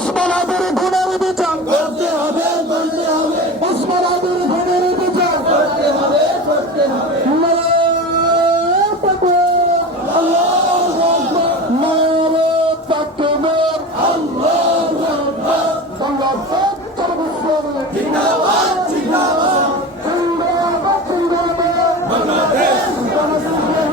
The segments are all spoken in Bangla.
ওসমান আলীর খুনের বিচার করতে হবে করতে হবে ওসমান আলীর খুনের বিচার করতে হবে করতে হবে আল্লাহু আকবার আল্লাহু আকবার নারে তাকবীর আল্লাহু আকবার বাংলাদেশ সর্বস্তরে জিন্দাবাদ জিন্দাবাদ জিন্দাবাদ জিন্দাবাদ বাংলাদেশ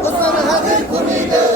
ওসমান হাদির খুনিদের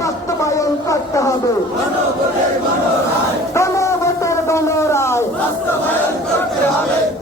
বাস্তবায়ন করতে হবে গণভোটের গণরায়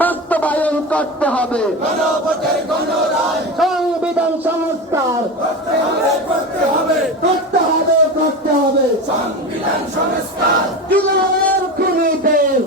বাস্তবায়ন করতে হবে গণভোটের গণরায় সংবিধান সংস্কার করতে হবে করতে হবে করতে হবে সংবিধান সংস্কার জুলাইয়ের খুনিদের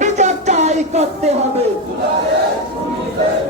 বিচার চাই করতে হবে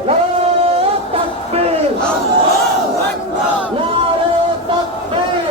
নারে তাকবীর নারে তাকবীর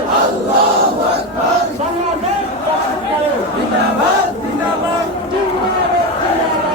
বাংলাদেশ সরকার জিন্দাবাদ জিন্দাবাদ জুলাইয়ের খুনিদের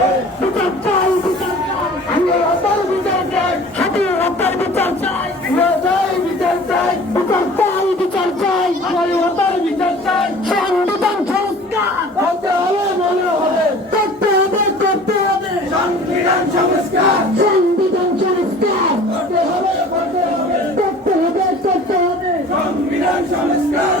সংবিধান সংস্কার করতে হবে মনে হবে করতে হবে করতে হবে সংবিধান সংস্কার সংবিধান সংস্কার করতে হবে করতে হবে করতে হবে করতে হবে সংবিধান সংস্কার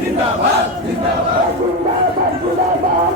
জিন্দাবাদ জিন্দাবাদ জিন্দাবাদ জিন্দাবাদ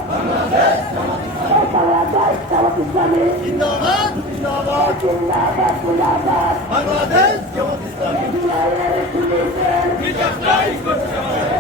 বাংলাদেশ জামাত ইসলামী বিচার চাই করতে হবে